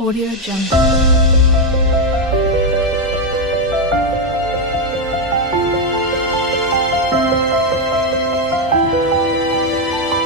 Audio Jungle.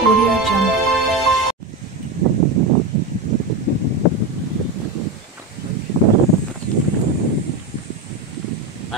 Audio Jungle.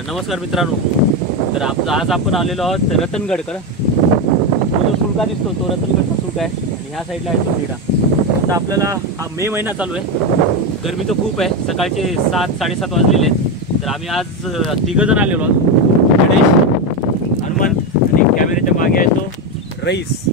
नमस्कार मित्रांनो, तर आज आपण आलेलो आहोत रतनगडकडे. तो जो सुळका दिसतो तो रतनगडचा सुळका आहे आणि ह्या साईडला आहे तो नीडा. आता आपल्याला हा मे महिना चालू आहे, गरमी तर खूप आहे. सकाळचे 7-7:30 वाजलेले आहेत. तर आम्ही आज तिघंजण आलेलो आहोत, गणेश, हनुमंत आणि कॅमेऱ्याच्या मागे आहे तो रईस.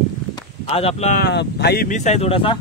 आज आपला भाई मिस आहे थोडासा,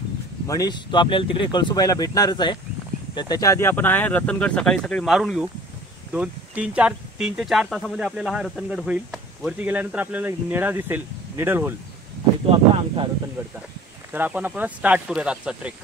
मनीष, तो आपल्याला तिकडे कळसुबाईला भेटणारच आहे. तर त्याच्या आधी आपण आहे रतनगड सकाळी मारून घेऊ. 3 ते 4 तासामध्ये आपल्याला हा रतनगड होईल. वरती गेल्यानंतर आपल्याला निडा दिसेल, निडल होल, आणि तो आपला अंगठा रतनगडचा. तर आपण स्टार्ट करूयात आजचा ट्रेक.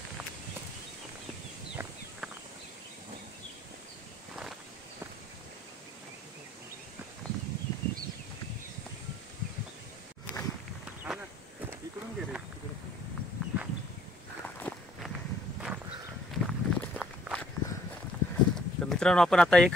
तर मित्रांनो, आपण आता एक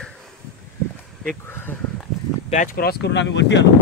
पॅच क्रॉस करून आम्ही वरती आलो.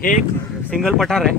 हे एक सिंगल पठार आहे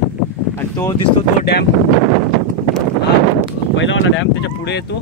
आणि तो दिसतो तो डॅम, हा पहिलावाला डॅम. त्याच्या पुढे येतो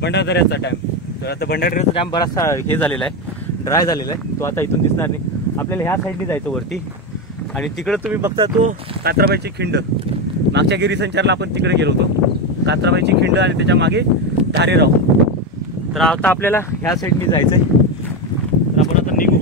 भंडारदऱ्याचा डॅम. तर आता भंडारदऱ्याचा डॅम बराचसा हे झालेला आहे, ड्राय झालेला आहे. तो आता इथून दिसणार नाही. आपल्याला ह्या साईडने जायचं वरती. आणि तिकडे तुम्ही बघता तो कात्राबाईची खिंड. मागच्या गिरी संचारला आपण तिकडे गेलो होतो. कात्राबाईची खिंड आणि त्याच्या मागे धारेराव. तर आता आपल्याला ह्या साईडने जायचंय. तर आपण आता निघू.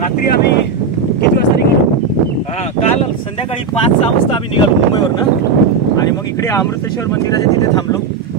रात्री आम्ही किती वाजता निघालो? काल संध्याकाळी 5-6 वाजता आम्ही निघालो मुंबईवरनं. आणि मग इकडे अमृतेश्वर मंदिराच्या तिथे थांबलो.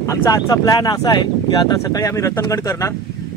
आमचा आजचा प्लॅन असा आहे की आता सकाळी आम्ही रतनगड करणार,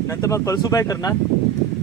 नंतर मग कळसुबाई करणार,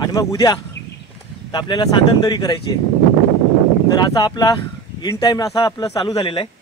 आणि मग उद्या तर आपल्याला सांदनदरी करायची आहे. तर आता आपला इन टाइम असा आपला चालू झालेला आहे.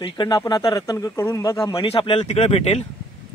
तर इकडनं आपण आता रतनगड कडून मग हा मनीष आपल्याला तिकडे भेटेल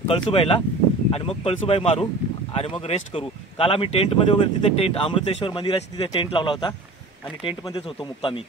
कळसुबाईला, आणि मग कळसुबाई मारू आणि मग रेस्ट करू. काल आम्ही टेंटमध्ये वगैरे तिथे अमृतेश्वर मंदिराच्या तिथे टेंट लावला होता आणि टेंटमध्येच होतो मुक्कामी.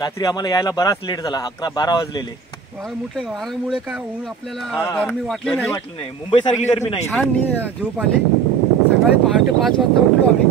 रात्री आम्हाला यायला बराच लेट झाला, 11-12 वाजलेले. वाऱ्यामुळे काय ऊन आपल्याला गरमी वाटली नाही. मुंबई सारखी गरमी नाही. छान झोप आली. सकाळी पहाटे 5 वाजता उठलो आम्ही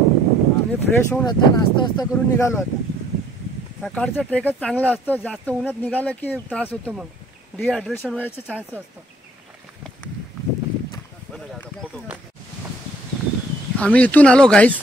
आणि फ्रेश होऊन आता नाश्ता करून निघालो. आता सकाळचं ट्रेकच चांगलं असतं. जास्त उन्हात निघालं की त्रास होतो, मग डिहायड्रेशन व्हायचे चान्स असतं. आम्ही इथून आलो गाईस.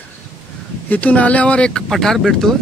इथून आल्यावर एक पठार भेटतो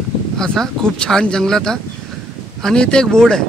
असा खूप छान जंगलात, आणि इथे एक बोर्ड आहे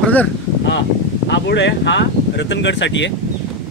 ब्रदर. हा बोर्ड आहे, हा रतनगडसाठी आहे.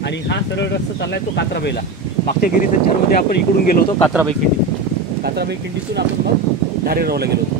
आणि हा सरळ रस्ता चाललाय तो कात्राबाईला. मागच्या गिरी संचारमध्ये आपण इकडून गेलो होतो कात्राबाई खिंडीतून आपण मग धारेरावला गेलो होतो.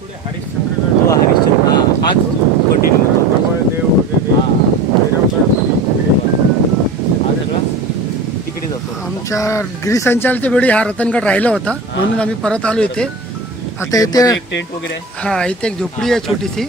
पुढे हरिश्चंद्र, हाच कंटिन्यू. हा सगळा तिकडे जातो. आमच्या गिरीसंचारच्या वेळी हा रतनगड राहिला होता, म्हणून आम्ही परत आलो इथे. आता इथे एक टेंट वगैरे आहे. हा, इथे एक झोपडी आहे छोटीशी.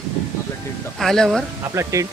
आल्यावर आपला टेंट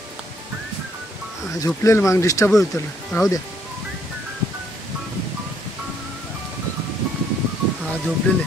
झोपलेलं, मग डिस्टर्ब होतं, राहू द्या. हा झोपलेले.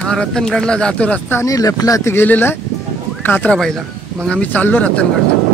हा रतनगडला जातो रस्ता, आणि लेफ्टला ते गेलेला आहे कात्राबाईला. मग आम्ही चाललो रतनगडला.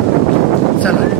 चला.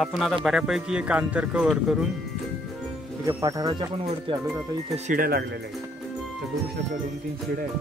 आपण आता बऱ्यापैकी एक अंतर कव्हर करून तिच्या पठाराच्या पण वरती आलो. आता इथे शिड्या लागलेल्या आहेत. तर बघू शकता 2-3 शिड्या आहेत.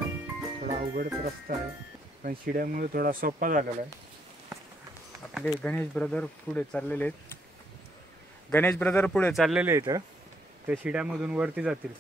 थोडा अवघड रस्ता आहे, पण शिड्यामुळे थोडा सोपा झालेला आहे. आपले गणेश ब्रदर पुढे चाललेले आहेत. ते शिड्यामधून वरती जातील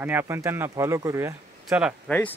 आणि आपण त्यांना फॉलो करूया. चला राईस.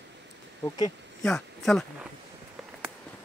ओके, या चला.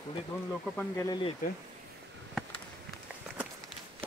पुढे 2 लोक पण गेलेली आहेत.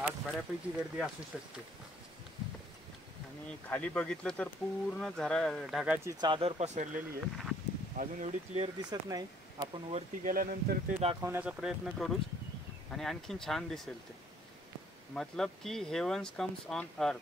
आज बऱ्यापैकी गर्दी असू शकते. आणि आणि खाली बघितलं तर पूर्ण ढगाची चादर पसरलेली आहे. अजून एवढी क्लिअर दिसत नाही. आपण वरती गेल्यानंतर ते दाखवण्याचा प्रयत्न करूच आणि आणखीन छान दिसेल ते. मतलब की हेवन्स कम्स ऑन अर्थ.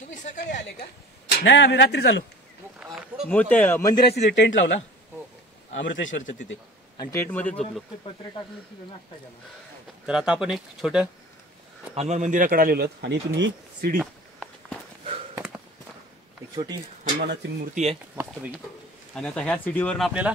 तुम्ही सकाळी आले का? नाही, आम्ही रात्री झालो. मग ते मंदिराची टेंट लावला अमृतेश्वरच्या तिथे आणि टेंट मध्ये झोपलो. ते पत्रे टाकले तिथे नाश्ता केला. तर आता आपण एक छोट्या हनुमान मंदिराकडे आलेलो आहोत आणि इथून ही सीडी, एक छोटी हनुमानाची मूर्ती आहे मस्तपैकी. आणि आता ह्या सीडीवरनं आपल्याला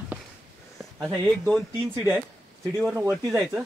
असं 1 2 3 सीडी आहे. सीडीवरनं वरती जायचं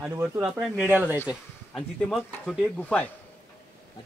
आणि वरतून आपण नेड्याला जायचंय आणि तिथे मग छोटी एक गुफा आहे.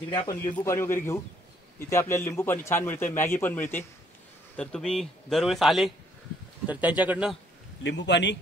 तिकडे आपण लिंबू पाणी वगैरे घेऊ. इथे आपल्याला लिंबू पाणी छान मिळतंय, मॅगी पण मिळते. तर तुम्ही दरवेळेस आले तर त्यांच्याकडनं लिंबू पाणी.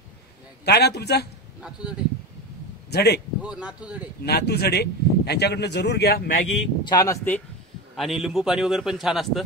काय ना तुमचं? नातू झडे. झडे. हो, नातू झडे. नातू झडे यांच्याकडनं जरूर घ्या. मॅगी छान असते आणि लिंबू पाणी वगैरे पण छान असतं.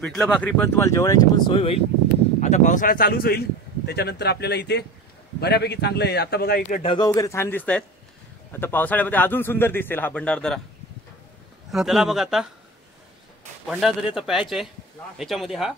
पिठलं भाकरी पण तुम्हाला जेवणाची पण सोय होईल. आता पावसाळा चालूच होईल त्याच्यानंतर आपल्याला इथे बऱ्यापैकी चांगलं आहे. आता बघा इकडे ढग वगैरे छान दिसत आहेत. आता पावसाळ्यामध्ये अजून सुंदर दिसेल हा भंडारदरा. चला मग आता भंडारदऱ्याचा पॅच आहे. ह्याच्यामध्ये हा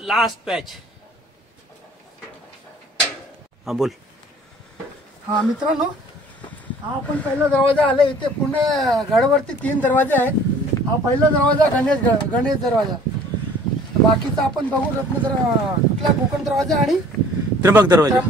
लास्ट पॅच. हा बोल. हा मित्रांनो, हा आपण पहिला दरवाजा आला. इथे पुणे गडावरती 3 दरवाजे आहेत. हा पहिला दरवाजा गणेश दरवाजा. बाकीचा आपण बघू कुठला कोकण दरवाजा आणि त्र्यंबक दरवाजा.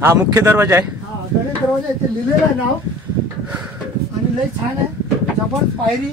हा मुख्य दरवाजा आहे. हा गणेश दरवाजा इथे लिहिलेलं आहे नाव आणि लय छान आहे. जबरदस्त पायरी,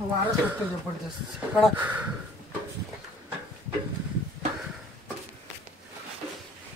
वारं सुटतो जबरदस्त कडक.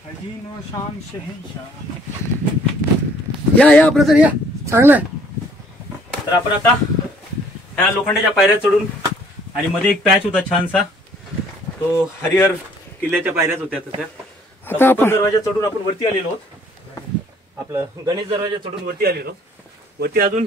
अजीनो शान शहंशाह. या ब्रदर या, चांगलं आहे. तर आपण आता ह्या लोखंडाच्या पायऱ्या चढून आणि मध्ये एक पॅच होता छानसा, तो हरिहर किल्ल्याच्या पायऱ्याच होत्या तशा. आता आपण दरवाजा चढून आपण वरती आलेलो आहोत. आपलं गणेश दरवाजा चढून वरती आलेलो. वरती अजून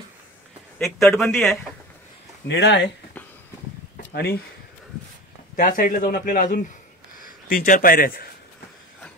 एक तटबंदी आहे, निळा आहे आणि त्या साईडला जाऊन आपल्याला अजून 3-4 पायऱ्या आहेत.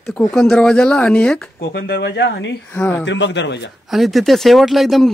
ते कोकण दरवाजाला आणि एक कोकण दरवाजा आणि त्र्यंबक दरवाजा. आणि तिथे शेवटला एकदम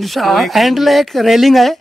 एंडला एक रेलिंग आहे.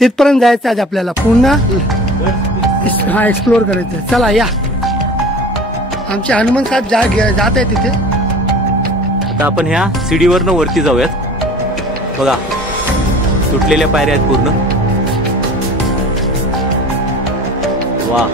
तिथपर्यंत जायचं आहे आपल्याला. पुन्हा हा एक्सप्लोर करायचं. चला या. आमचे हनुमान साहेब जात आहे तिथे. आता आपण ह्या सीडीवरनं वरती जाऊयात. बघा तुटलेल्या पायऱ्या आहेत पूर्ण. वा.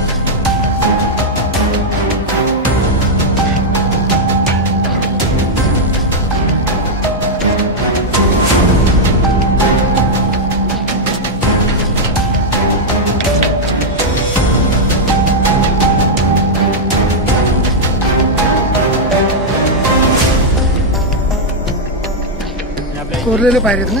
कोरलेले पायऱ्यात ना.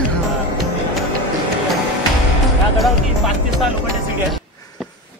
या गडावरती 5 ते 6 लोखंडाच्या सीडी आहेत.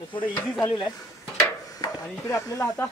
तर थोडं इझी झालेलं आहे. आणि इकडे आपल्याला आता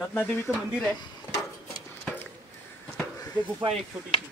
रत्नादेवीचं मंदिर आहे. इथे गुफा आहे एक छोटीशी.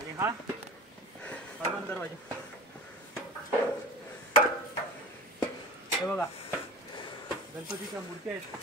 आणि हा हनुमान दरवाजा. हे बघा गणपतीच्या मूर्त्या आहेत.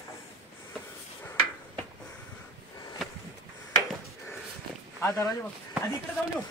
हा दरवाजा बघ. आधी इकडे जाऊन येऊ,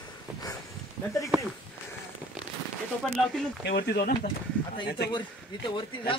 नंतर इकडे येऊ. हे तो पण लावतील ना. हे वरती जाऊ ना. आता इथं वरती जा.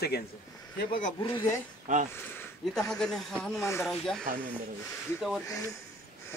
हे बघा बुरुज आहे. हा इथं हा हनुमान दरवाजा. इथं वरती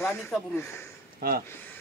राणीचा बुरुज. हा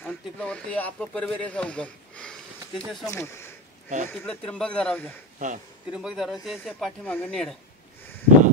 आणि तिकडं वरती आपलं परवेरेचा उगा त्याच्या समोर. तिकडे त्र्यंबक दरवाजा. हा त्र्यंबक दरवाजाच्या पाठीमागे नेड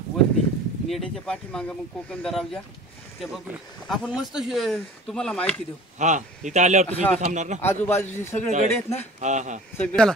वरती. नेड्याच्या पाठीमागे मग कोकण दरवाजा. ते बघू आपण मस्त तुम्हाला माहिती देऊ. हा इथं आल्यावर तुम्ही इथे थांबणार ना. आजूबाजूचे सगळे गडे आहेत ना. हा हा सगळे. चला.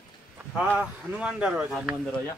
हा हनुमान दरवाजा. हनुमान दरवाजा.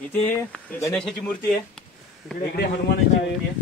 इथे गणेशाची मूर्ती आहे. इकडे हनुमानाची मूर्ती आहे.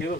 हे बघ.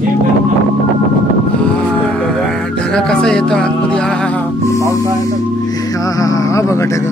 हे बघ ना. ढगा कसा येतो आतमध्ये. हा हा हा हा हा हा हा बघा ढग.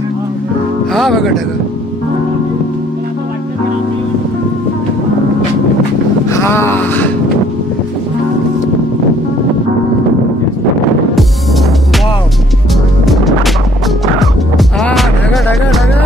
हा बघा ढग. हा वाव. हा ढगा ढगा ढगा.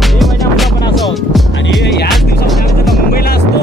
मे महिन्यामध्ये आपण असं आहोत आणि याच दिवसात आम्ही जर मुंबईला असतो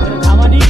तर धामानी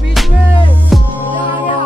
बीच में मजा आ गया.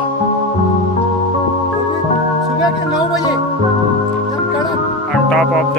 सुबह के 9 बजे एकदम कड़क. ऑन टॉप ऑफ द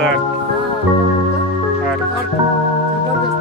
जबरदस्त.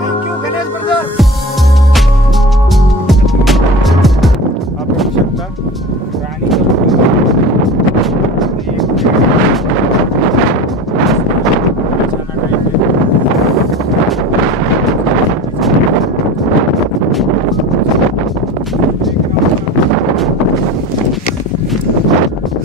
Thank you Ganesh brother. आपण बघू शकता राणीचं बुरुज. छान टाईप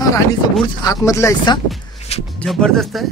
हा राणीचा बुर्ज आतमधला हिस्सा जबरदस्त आहे.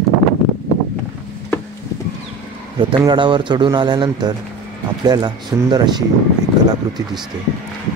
रतनगडावर चढून आल्यानंतर आपल्याला सुंदर अशी एक कलाकृती दिसते.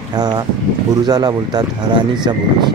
ह्या बुरुजाला बोलतात राणीचा बुरुज.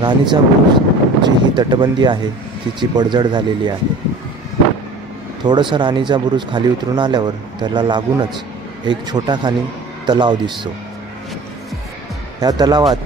राणीचा बुरुजची ही तटबंदी आहे तिची पडझड झालेली आहे. थोडंसं राणीचा बुरुज खाली उतरून आल्यावर त्याला लागूनच एक छोटा खाली तलाव दिसतो. ह्या तलावात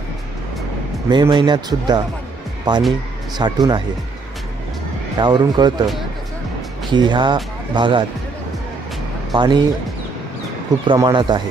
मे महिन्यात सुद्धा पाणी साठून आहे. त्यावरून कळतं की ह्या भागात पाणी खूप प्रमाणात आहे.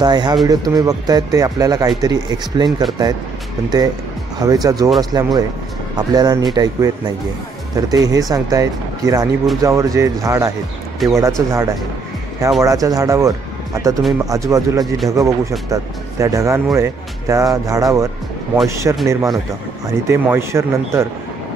तर ह्या व्हिडिओत तुम्ही बघतायत ते आपल्याला काहीतरी एक्सप्लेन करतायत पण ते हवेचा जोर असल्यामुळे आपल्याला नीट ऐकू येत नाही आहे. तर ते हे सांगतायत की राणी बुरुजावर जे झाड आहेत ते वडाचं झाड आहे. ह्या वडाच्या झाडावर आता तुम्ही आजूबाजूला जी ढगं बघू शकतात त्या ढगांमुळे त्या झाडावर मॉइश्चर निर्माण होतं आणि ते मॉइश्चर नंतर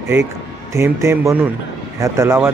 एक थेंब थेंब बनून ह्या तलावात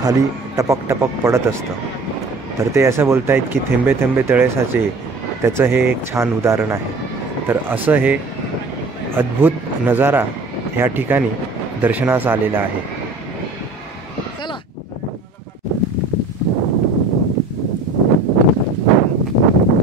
खाली टपक टपक पडत असतं. तर ते असं बोलत आहेत की थेंबे थेंबे तळे साचे. त्याचं हे एक छान उदाहरण आहे. तर असं हे अद्भुत नजारा ह्या ठिकाणी दर्शनास आलेला आहे. चला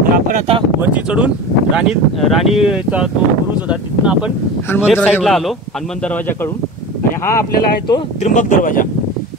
तर आपण आता वरती चढून राणीचा तो बुरुज होता तिथून आपण हनुमान लेफ्ट साईडला दरवाजा. आलो हनुमान दरवाजाकडून. आणि हा आपल्याला आहे तो त्र्यंबक दरवाजा.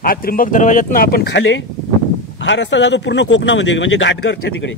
हा त्र्यंबक दरवाजातनं आपण खाले हा रस्ता जातो पूर्ण कोकणामध्ये म्हणजे घाटघरच्या तिकडे.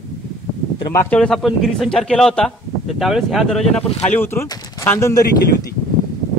तर मागच्या वेळेस आपण गिरीसंचार केला होता तर त्यावेळेस ह्या दरवाजाने आपण खाली उतरून सांदनदरी केली होती.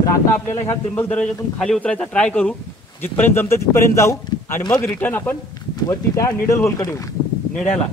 तर आता आपल्याला ह्या त्र्यंबक दरवाजातून खाली उतरायचा ट्राय करू. जिथपर्यंत जमतं तिथपर्यंत जाऊ आणि मग रिटर्न आपण वरती त्या निडल होलकडे येऊ नेड्याला.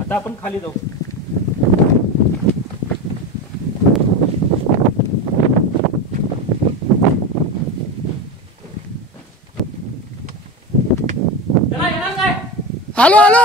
आता आपण खाली जाऊ. आलो आलो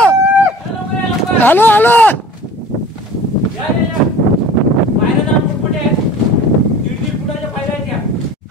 आलो आलो.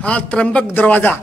हा त्र्यंबक दरवाजा.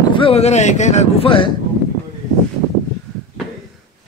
गुफे वगैरे आहे काय काय गुफा आहे.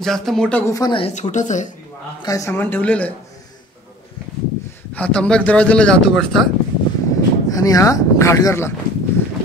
जास्त मोठा गुफा नाही छोटाच आहे. काय सामान ठेवलेलं आहे. हा त्र्यंबक दरवाजाला जातो वरचा आणि हा घाटघरला.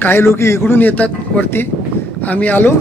काही लोक इकडून येतात वरती. आम्ही आलो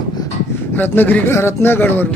रत्नगडवरून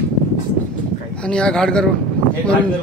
आणि हा घाटघरवरून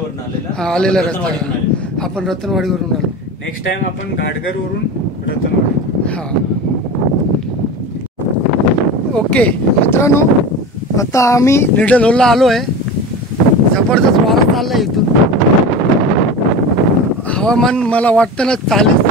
हा आलेला रस्ता. आपण रतनवाडीवरून आलो. नेक्स्ट टाइम आपण घाटघरवरून रतनवाडी. हा ओके मित्रांनो आता आम्ही निडल होलला आलो आहे. जबरदस्त वारा चाललाय इथून. हवामान मला वाटतं ना 40-30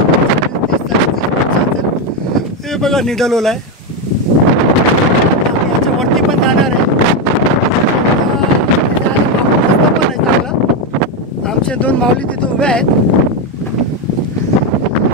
हे बघा निडलोला आहे. याच्या वरती पण जाणार आहे. पण आहे चांगला. आमचे 2 माऊली तिथे उभे आहेत.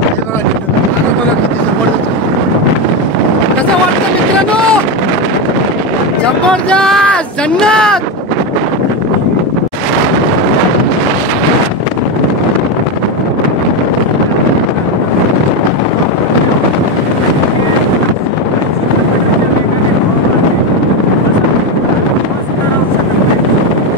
हे बघा निडलो बघा किती जबरदस्त. कसं वाटतं मित्रांनो? जबरदस्त जन्नत.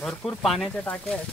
भरपूर पाण्याच्या टाक्या आहेत.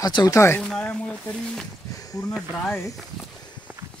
हा 4था आहे. उन्हाळ्यामुळे तरी पूर्ण ड्राय आहे.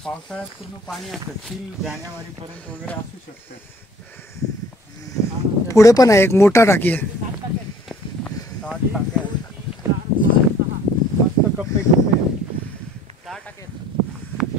पावसाळ्यात पूर्ण पाणी असतं. 3 जानेवारीपर्यंत वगैरे असू शकतं. पुढे पण आहे एक मोठा टाकी आहे. 7 टाक्या आहेत. मस्त कप्पे कप्पे आहेत.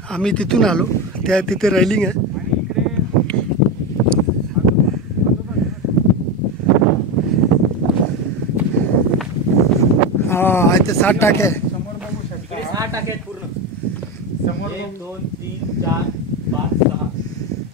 आम्ही तिथून आलो. तिथे रेलिंग आहे. आणि इकडे हा इथे 7 टाके आहे. समोर बघू शकता. 6 टाके आहेत पूर्ण. समोर 1 2 3 4 5 6.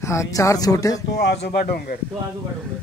हा 4 छोटे. तो आजोबा डोंगर. तो आजोबा डोंगर.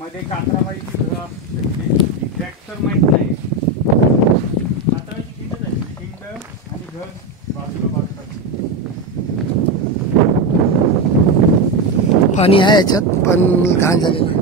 मध्ये कात्राबाईची घर एक्झॅक्ट तर माहित नाही. कात्राबाईची खिंडच आहे. खिंड आणि घर बाजूला बाजूला. पाणी आहे याच्यात पण घाण झालेलं आहे.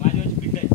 माझ्याची खिंड आहे.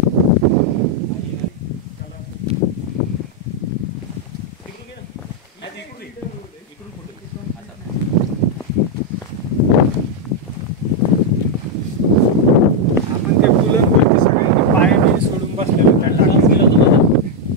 आपण ते पुलांवरती सगळ्यांनी पाय बिय सोडून बसलेलो त्या टाकीत.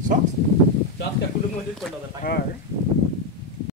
सॉक्स? त्या कुलूममध्येच पडला होता. हा.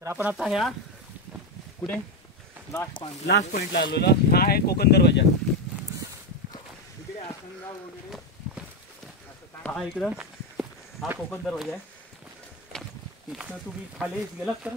तर आपण आता ह्या कुठे लास्ट लास्ट पॉइंटला आलेलो. हा आहे कोकण दरवाजा. इकडे आसनगाव वगैरे. हा इकडं हा कोकण दरवाजा आहे. इथनं तुम्ही खाली गेलात तर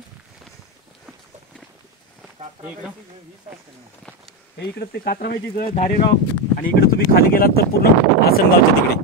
हे इकडं ते कात्राबाईची धारेगाव आणि इकडे तुम्ही खाली गेलात तर पूर्ण आसनगावच्या तिकडे.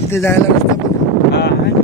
तिथे जायला रस्ता पण हा आहे ना.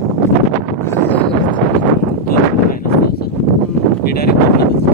तो आहे ना असं. हे डायरेक्ट कोकणातच.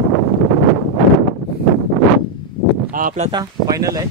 हा आपला आता फायनल आहे.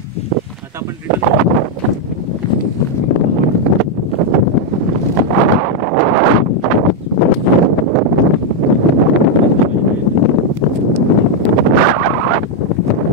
आता आपण रिटर्न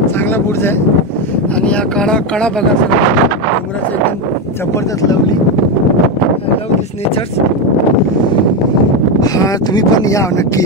चांगला बुर्ज आहे. आणि या कडा बघा सगळं डोंगराचं एकदम जबरदस्त lovely. I love this natures. हा तुम्ही पण या नक्की.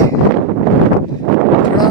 थोडा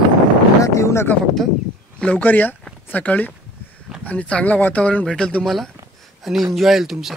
उन्हात येऊ नका, फक्त लवकर या सकाळी आणि चांगलं वातावरण भेटेल तुम्हाला आणि एन्जॉय येईल तुमचं.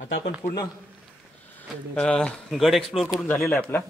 आता आपण पूर्ण गड एक्सप्लोर करून झालेला आहे आपला.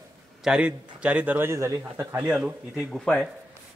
चारी दरवाजे झाले. आता खाली आलो. इथे एक गुफा आहे.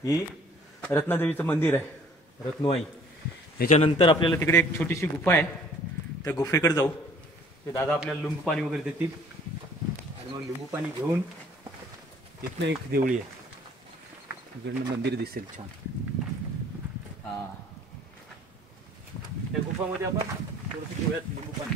ही रत्नादेवीचं मंदिर आहे, रत्नवाई. ह्याच्यानंतर आपल्याला तिकडे एक छोटीशी गुफा आहे. त्या गुफेकडे जाऊ. ते दादा आपल्याला लिंबू पाणी वगैरे देतील आणि मग लिंबू पाणी घेऊन इथनं एक देवळी आहे, इकडनं मंदिर दिसेल छान. हा, त्या गुफामध्ये आपण थोडंसं घेऊयात लिंबू पाणी.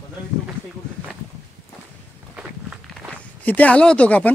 15-20 लोक stay करू शकतात. इथे आलो होतो का आपण?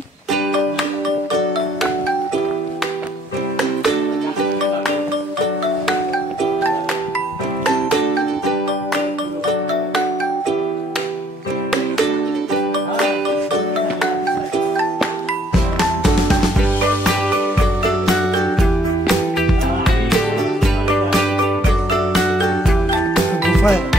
गुफा आहे,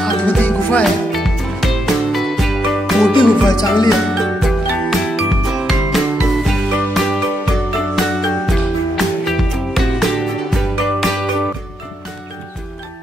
आतमध्ये गुफा आहे, मोठी गुफा आहे, चांगली आहे.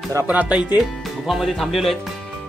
तर आपण आता इथे गुफामध्ये थांबलेलो आहेत.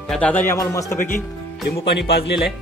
त्या दादाने आम्हाला मस्तपैकी लिंबू पाणी पाजलेलं आहे.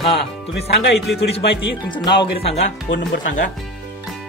हा, तुम्ही सांगा इथली थोडीशी माहिती, तुमचं नाव वगैरे सांगा, फोन नंबर सांगा.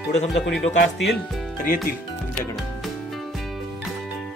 पुढे समजा कोणी लोक असतील तर येतील तुमच्याकडे.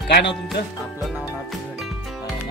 काय नाव तुमचं? आपलं नाव नाथू जडे.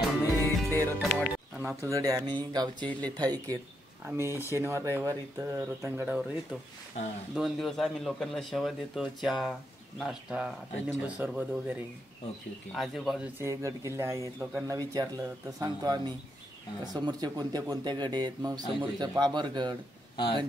आम्ही इथले रतनवाट नाथू जडे आणि गावचे इथले थाईक आहेत. आम्ही शनिवार रविवार इथं रतनगडावर येतो. 2 दिवस आम्ही लोकांना सेवा देतो, चहा, नाश्ता, आता लिंबू सरबत वगैरे. Okay okay. आजूबाजूचे गड किल्ले आहेत, लोकांना विचारलं तर सांगतो आम्ही समोरचे कोणते कोणते गड आहेत. मग समोरचा पाबरगड,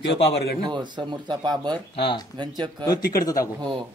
तो पाबरगड ना? हो, समोरचा पाबर, हा, गंचक, तो तिकडचा दाखव. हो,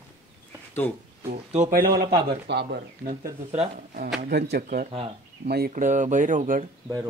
तो पहिला वाला पाबर, नंतर दुसरा घनचक्कर, हा, मग इकडं भैरवगड,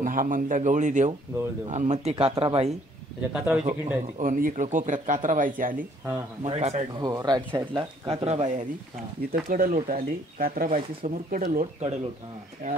हा म्हणला गवळीदेव, आणि मग ती कात्राबाई, कात्राबाईची खिंड आहे ती. इकडं कोपऱ्यात कात्राबाईची आली. मग हो, राईट साईडला कात्राबाई आली. इथं कडलोट आली, कात्राबाईच्या समोर कडलोट.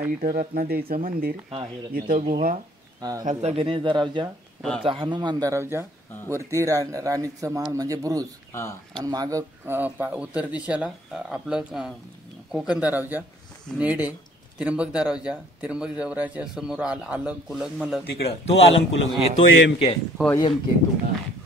इथं रत्नादेवीचं मंदिर, इथं गुहा, खालचा गणेश दरावजा, वरचा हनुमान दरावजा, वरती राणीचं महाल म्हणजे बुरुज, आणि माग उत्तर दिशेला आपलं कोकण दरावजा, नेडे, त्र्यंबक दरावजा, त्र्यंबक देवराच्या समोर अलंग, कुलंग, मलंग. तिकडं तो अलंग कुलंग, तो एमके आहे. हो, एमके.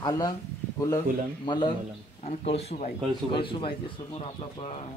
अलंग, कुलंग, मलंग आणि कळसुबाईच्या समोर आपला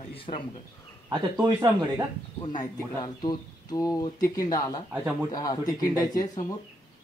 विश्रामगड. अच्छा, तो विश्रामगड आहे का? नाही, तिकडे आला तो तिकिंडा आला. अच्छा, मोठा तिकिंडाच्या समोर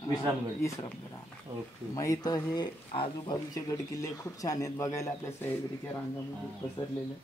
विश्रामगड आला. मग इथं हे आजूबाजूचे गड किल्ले खूप छान आहेत बघायला, आपल्या सह्याद्रीच्या रांगामध्ये पसरलेले.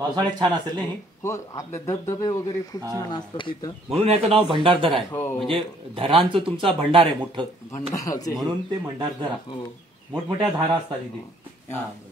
पावसाळ्यात छान असेल ना हे? हो, आपले धबधबे वगैरे खूप छान असतात तिथं, म्हणून याचं नाव भंडारदरा आहे. म्हणजे धरांचं तुमचा भंडार आहे मोठं, भंडाराचे, म्हणून ते भंडारदरा. मोठमोठ्या धारा असतात इथे.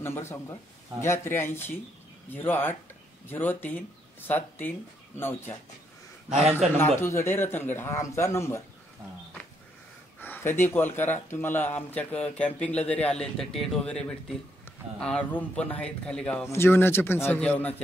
नंबर सांगू का? घ्या 83 08 03 7394. यांचा नंबर. नाथू जडे, रतनगड, हा आमचा नंबर. कधी कॉल करा. तुम्हाला आमच्या कॅम्पिंगला जरी आले तर टेंट वगैरे भेटतील. रूम पण आहेत खाली गावामध्ये, जेवणाचे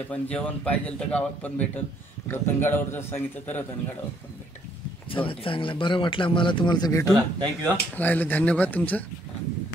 पण जेवण पाहिजे तर गावात पण भेटल. रतनगडावर जर सांगितलं तर रतनगडावर पण भेटेल. चला, चांगलं, बरं वाटलं आम्हाला तुम्हाला भेटून. थँक्यू. राहिलं, धन्यवाद तुमचं.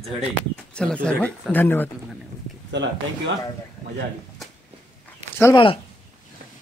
झडे. चला साहेब, धन्यवाद. चला, थँक्यू. मजा आली. चल बाळा,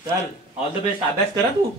चल, ऑल द बेस्ट. अभ्यास करा तू.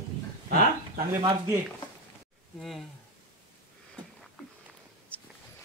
हा, चांगले मार्क्स घे.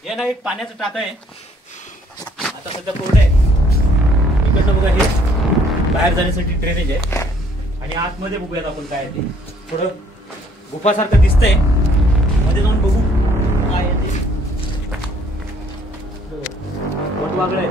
हे ना एक पाण्याचं टाक आहे, आता सध्या कोरडं आहे. इकडनं बघा, हे बाहेर जाण्यासाठी ड्रेनेज आहे. आणि आतमध्ये बघूयात आपण काय आहे ते. थोडं गुफासारखं दिसतंय, मध्ये जाऊन बघू काय आहे ते. वटवागळे,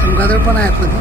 चमगादळ पण आहे आतमध्ये.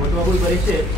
वटवागुळ बरेचसे आहेत.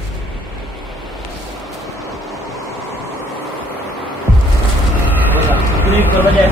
बघा, इकडे एक दरवाजा आहे,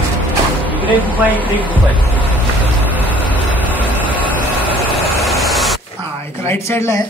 इकडे एक गुफा आहे, इकडे एक गुफा आहे. एक राईट साईडला आहे,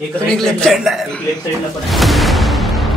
एक लेफ्ट साईडला आहे, एक लेफ्ट साईडला पण आहे.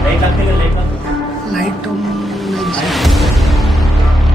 लाईट लागते का? लाईट लागते. लाईट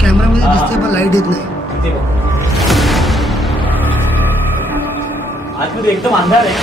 कॅमेरामध्ये दिसते पण लाईट येत नाही. इथे बघ, आतमध्ये एकदम अंधार आहे,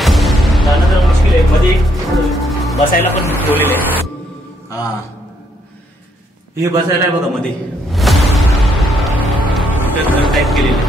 जाणं जरा मुश्किल आहे. मध्ये बसायला पण ठेवलेलं आहे. हा, हे बसायला आहे बघा मध्ये, घर टाईप केलेलं आहे.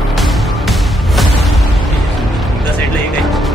त्या साईडला एक आहे,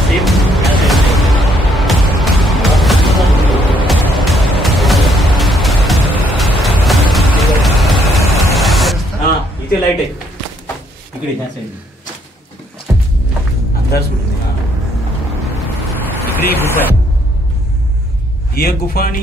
सेम त्या साईडला. हा, इथे लाईट आहे, इकडे त्या साईडला अंधार सुटते. इकडे गुफा आहे. ही एक गुफा आणि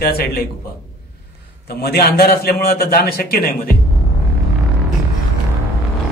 त्या साईडला एक गुफा. तर मध्ये अंधार असल्यामुळे आता जाणं शक्य नाही मध्ये.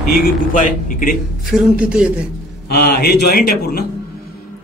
ही गुफा आहे इकडे फिरून तिथे येते. हा हे जॉईंट आहे पूर्ण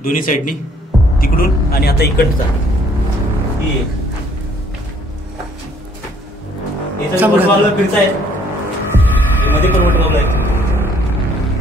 दोन्ही साईडनी तिकडून आणि आता इकडचा ही एक वटवागळ फिरता आहे. मध्ये पण वटवागळ आहे,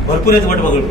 भरपूर आहेत वटवागळ.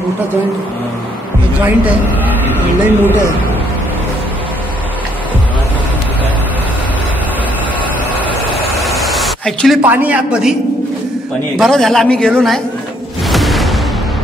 मोठा जॉईंट आहे, लई मोठे आहे. ऍक्च्युली पाणी आहे आतमध्ये, बरं झालं आम्ही गेलो नाही.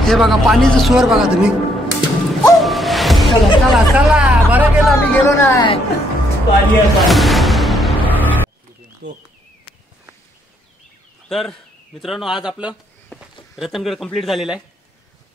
हे बघा पाणीचं स्वर बघा तुम्ही. चला चला चला, बरं गेलं आम्ही गेलो नाही. तर मित्रांनो आज आपलं रतनगड कंप्लीट झालेलं आहे.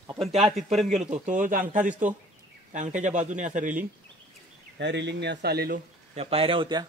आपण त्या तिथपर्यंत गेलो होतो. तो जो अंगठा दिसतो त्या अंगठ्याच्या बाजूने असं रेलिंग, ह्या रेलिंगने असं आलेलो. या पायऱ्या होत्या,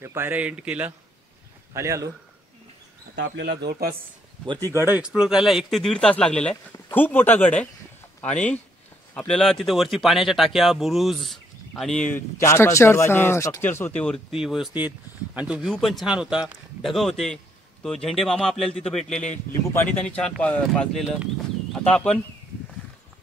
या पायऱ्या एंड केला, खाली आलो. आता आपल्याला जवळपास वरती गड एक्सप्लोर करायला 1 ते 1.5 तास लागलेला आहे. खूप मोठा गड आहे आणि आपल्याला तिथे वरती पाण्याच्या टाक्या, बुरुज आणि 4-5 दरवाजे स्ट्रक्चर्स होते वरती व्यवस्थित. आणि तो व्ह्यू पण छान होता, ढग होते. तो झेंडे मामा आपल्याला तिथं भेटलेले, लिंबू पाणी त्यांनी छान पाजलेलं. आता आपण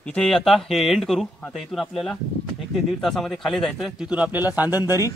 इथे आता हे एंड करू. आता इथून आपल्याला 1 ते 1.5 तासामध्ये खाली जायचं. तिथून आपल्याला सांदनदरी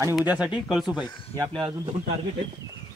आणि उद्यासाठी कळसुबाई हे आपल्या अजून 2 टार्गेट आहेत.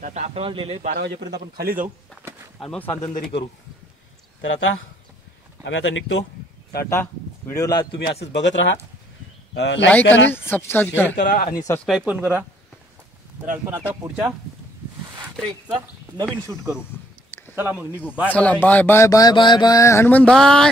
तर आता 11 वाजलेले, 12 वाजेपर्यंत आपण खाली जाऊ आणि मग सांदनदरी करू. तर आता आम्ही आता निघतो. टाटा. व्हिडिओला तुम्ही असंच बघत राहा, लाईक आणि सबस्क्राईब करा आणि सबस्क्राईब पण करा. तर आपण आता पुढच्या ट्रेकचा नवीन शूट करू. चला मग निघू. बाय. चला bye bye bye bye bye. Hanumant bye.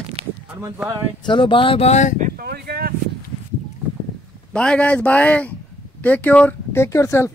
Hanumant bye. चलो bye bye bye guys. Bye. Take your self.